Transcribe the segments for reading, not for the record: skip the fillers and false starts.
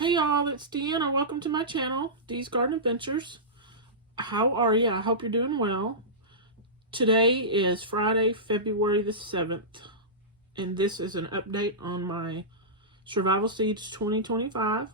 Hey y'all, it's Deanna. Welcome to my channel, Dee's Garden Adventures. How are you? I hope you're doing well. Today is Friday, February the 7th, and this is an update on my Survival Seeds 2025.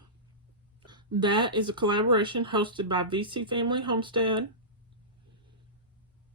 That is a collaboration hosted by VC Family Homestead,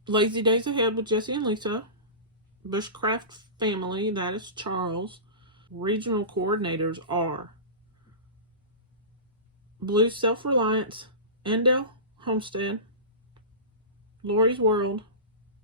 Lazy Days Ahead with Jesse and Lisa, Bushcraft Family, that is Charles. Regional coordinators are Blue Self-Reliance, Endell Homestead, Lori's World,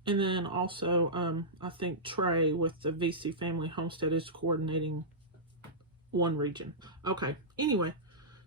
and then also I think Trey with the VC Family Homestead is coordinating one region. Okay, anyway,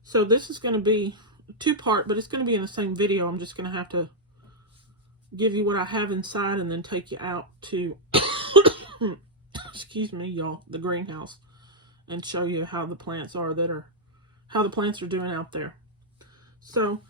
so this is going to be two-part, but it's going to be in the same video. I'm just going to have to give you what I have inside and then take you out to, excuse me, y'all, the greenhouse and show you how the plants are how the plants are doing out there. So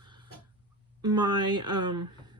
my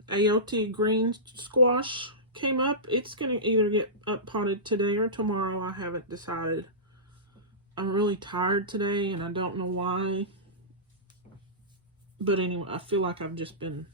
AOT green squash came up. It's going to either get up potted today or tomorrow. I haven't decided. I'm really tired today and I don't know why. But anyway, I feel like I've just been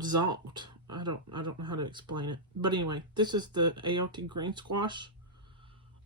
zonked. I don't know how to explain it. But anyway, this is the AOT green squash.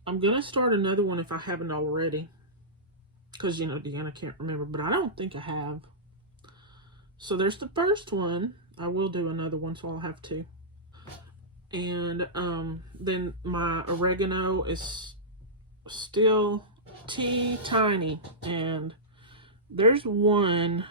I'm going to start another one if I haven't already. Because, you know, Deanna can't remember. But I don't think I have. So there's the first one. I will do another one, so I'll have two. And then my oregano is still tiny. And there's one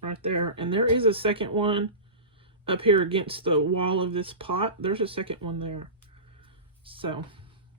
right there. And there is a second one up here against the wall of this pot. There's a second one there. So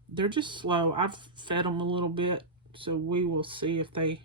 they're just slow. I've fed them a little bit. So we will see if they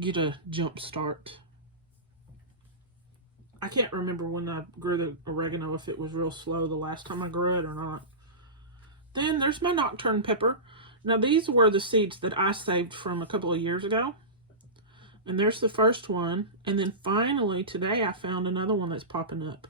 get a jump start. I can't remember when I grew the oregano, if it was real slow the last time I grew it or not. Then there's my nocturne pepper. Now these were the seeds that I saved from a couple of years ago. And there's the first one. And then finally today I found another one that's popping up.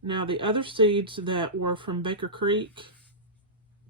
Now the other seeds that were from Baker Creek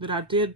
that I did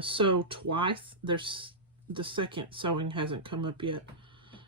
sow twice, the second sowing hasn't come up yet.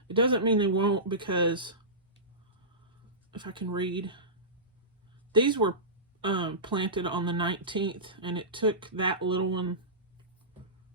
It doesn't mean they won't, because if I can read, these were planted on the 19th, and it took that little one,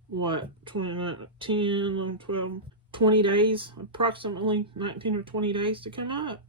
what, 10, 12, 20 days, approximately 19 or 20 days to come up.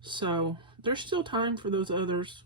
So there's still time for those others.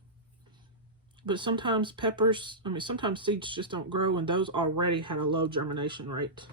But sometimes sometimes seeds just don't grow, and those already had a low germination rate.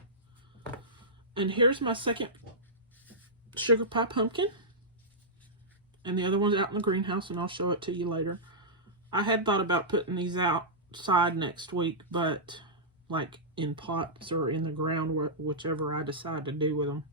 And here's my second sugar pie pumpkin. And the other one's out in the greenhouse, and I'll show it to you later. I had thought about putting these outside next week, but like in pots or in the ground, whichever I decide to do with them.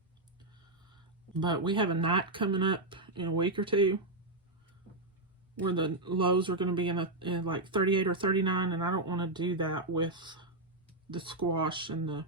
But we have a night coming up in a week or two where the lows are going to be in like 38 or 39, and I don't want to do that with the squash and the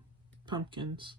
pumpkins.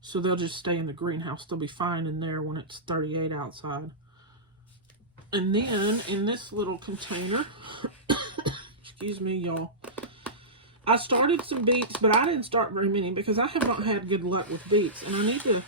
So they'll just stay in the greenhouse. They'll be fine in there when it's 38 outside. And then in this little container, excuse me, y'all, I started some beets, but I didn't start very many because I have not had good luck with beets. And I need to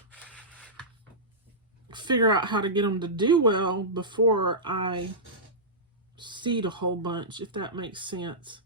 figure out how to get them to do well before I seed a whole bunch, if that makes sense.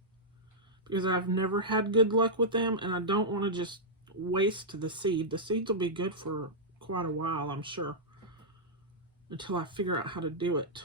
Because I've never had good luck with them, and I don't want to just waste the seed. The seeds will be good for quite a while, I'm sure, until I figure out how to do it.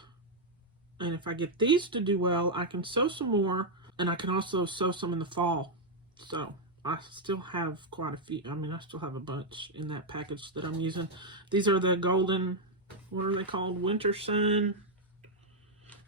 And if I get these to do well, I can sow some more, and I can also sow some in the fall. So I still have quite a few. I still have a bunch in that package that I'm using. These are the golden, what are they called? Winter Sun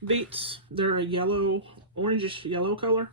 beets. They're a yellow, orangish yellow color.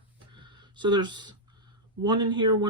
So there's one in here, and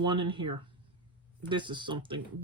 one in here. This is something.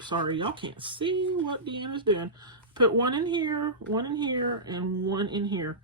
Sorry, y'all can't see what Deanna's doing. Put one in here, and one in here.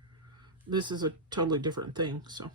This is a totally different thing. So,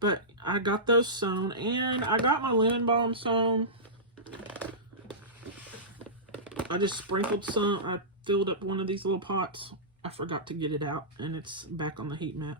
but I got those sown, and I got my lemon balm sown. I just sprinkled some. I filled up one of these little pots. I forgot to get it out, and it's back on the heat mat.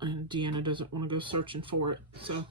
And Deanna doesn't want to go searching for it, so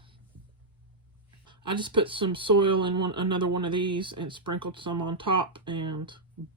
I just put some soil in another one of these and sprinkled some on top and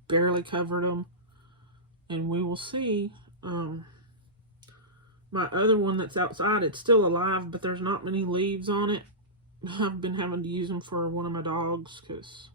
barely covered them. And we will see. My other one that's outside, it's still alive, but there's not many leaves on it. I've been having to use them for one of my dogs because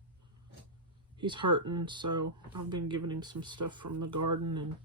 he's hurting, so I've been giving him some stuff from the garden and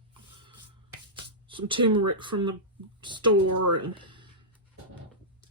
some turmeric from the store and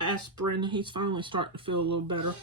aspirin. He's finally starting to feel a little better.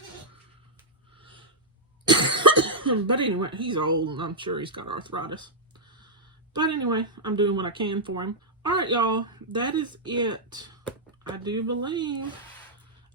But anyway, he's old and I'm sure he's got arthritis. But anyway, I'm doing what I can for him. Alright, y'all, that is it. I do believe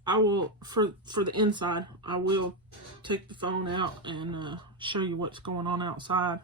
I will, for the inside, I will take the phone out and show you what's going on outside.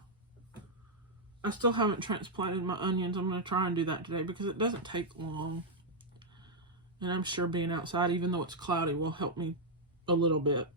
I still haven't transplanted my onions. I'm going to try and do that today because it doesn't take long. And I'm sure being outside, even though it's cloudy, will help me a little bit.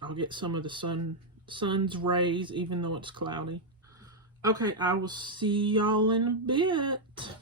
I'll get some of the sun's rays, even though it's cloudy. Okay, I will see y'all in a bit.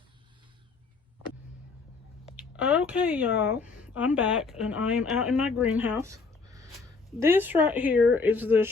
Okay, y'all, I'm back, and I am out in my greenhouse. This right here is the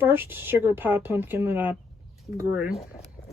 first sugar pie pumpkin that I grew.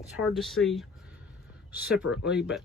It's hard to see separately, but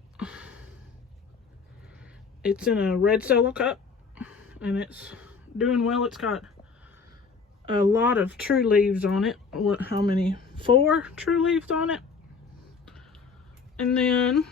it's in a red solo cup, and it's doing well. It's got a lot of true leaves on it. How many? 4 true leaves on it. And then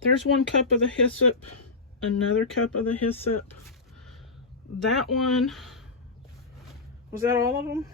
there's 1 cup of the hyssop, another cup of the hyssop. That one, was that all of them?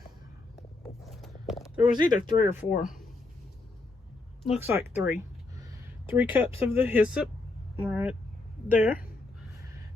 There was either 3 or 4. Looks like 3. 3 cups of the hyssop right there.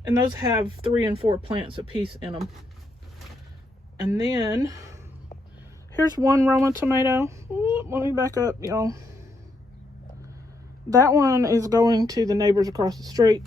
And those have 3 and 4 plants apiece in them. And then here's 1 Roma tomato. Ooh, let me back up, y'all. That one is going to the neighbors across the street.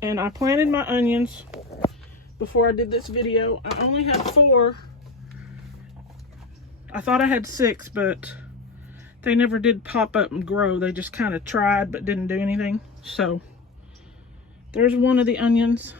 And I planted my onions before I did this video. I only had 4. I thought I had 6, but they never did pop up and grow. They just kind of tried but didn't do anything. So there's 1 of the onions.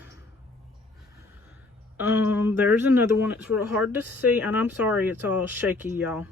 There's another one. It's real hard to see, and I'm sorry it's all shaky, y'all.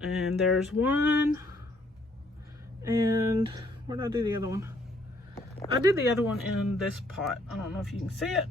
And there's 1. And where did I do the other one? I did the other one in this pot. I don't know if you can see it.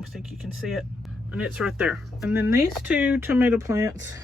I think you can see it. And it's right there. And then these 2 tomato plants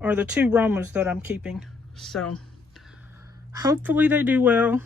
are the 2 Romas that I'm keeping. So hopefully they do well.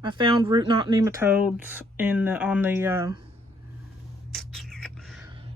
I found root knot nematodes on the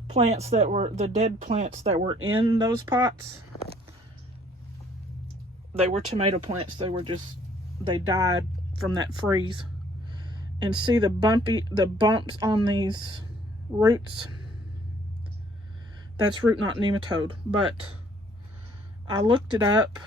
plants that were the dead plants that were in those pots. They were tomato plants. They died from that freeze. And see the bumps on these roots? That's root knot nematode. But I looked it up,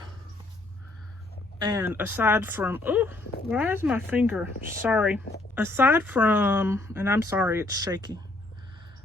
and aside from, oh, why is my finger? Sorry. Aside from, and I'm sorry it's shaky.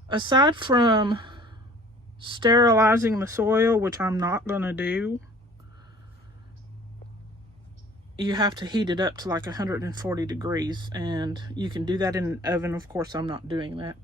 Aside from sterilizing the soil, which I'm not going to do, you have to heat it up to like 140 degrees. And you can do that in an oven. Of course, I'm not doing that.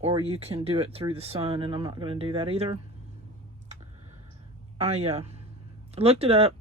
Or you can do it through the sun, and I'm not going to do that either. I looked it up.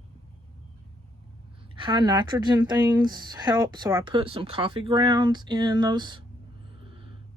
High nitrogen things help, so I put some coffee grounds in those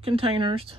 containers.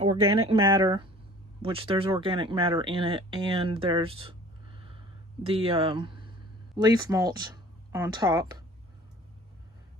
Organic matter, which there's organic matter in it, and there's the leaf mulch on top.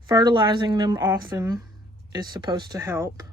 Fertilizing them often is supposed to help,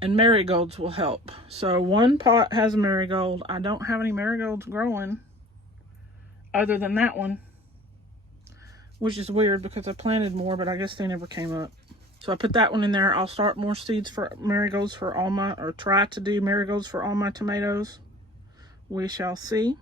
and marigolds will help. So 1 pot has a marigold. I don't have any marigolds growing other than that one, which is weird because I planted more, but I guess they never came up. So I put that one in there. I'll start more seeds for marigolds for all my, or try to do marigolds for all my tomatoes. We shall see.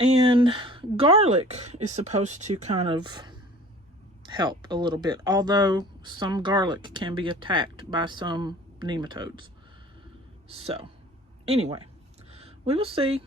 And garlic is supposed to kind of help a little bit, although some garlic can be attacked by some nematodes. So anyway, we will see.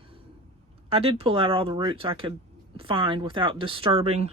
I did pull out all the roots I could find without disturbing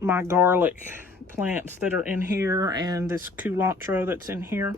my garlic plants that are in here and this culantro that's in here.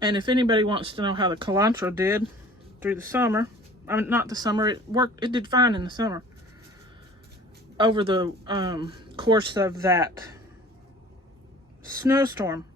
And if anybody wants to know how the culantro did through the summer, I mean, not the summer, it did fine in the summer. Over the course of that snowstorm,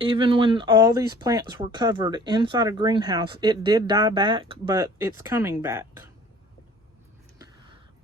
even when all these plants were covered inside a greenhouse, it did die back, but it's coming back.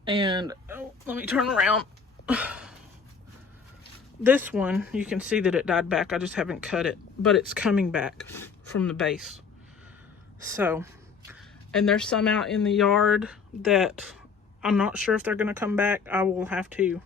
And let me turn around. This one, you can see that it died back. I just haven't cut it, but it's coming back from the base. So, and there's some out in the yard that I'm not sure if they're going to come back. I will have to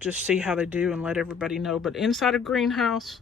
just see how they do and let everybody know. But inside a greenhouse,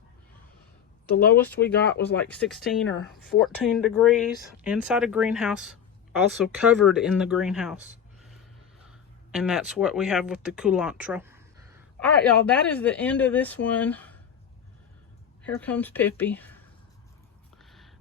the lowest we got was like 16 or 14 degrees inside a greenhouse, also covered in the greenhouse. And that's what we have with the culantro. All right, y'all, that is the end of this one. Here comes Pippi.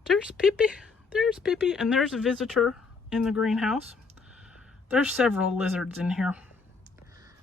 There's Pippi. There's Pippi. And there's a visitor in the greenhouse. There's several lizards in here.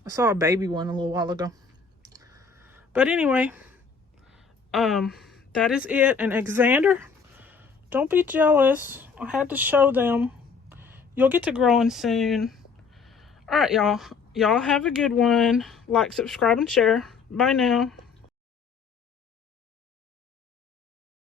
I saw a baby one a little while ago. But anyway, that is it. And Xander, don't be jealous. I had to show them. You'll get to growing soon. All right, y'all. Y'all have a good one. Like, subscribe, and share. Bye now.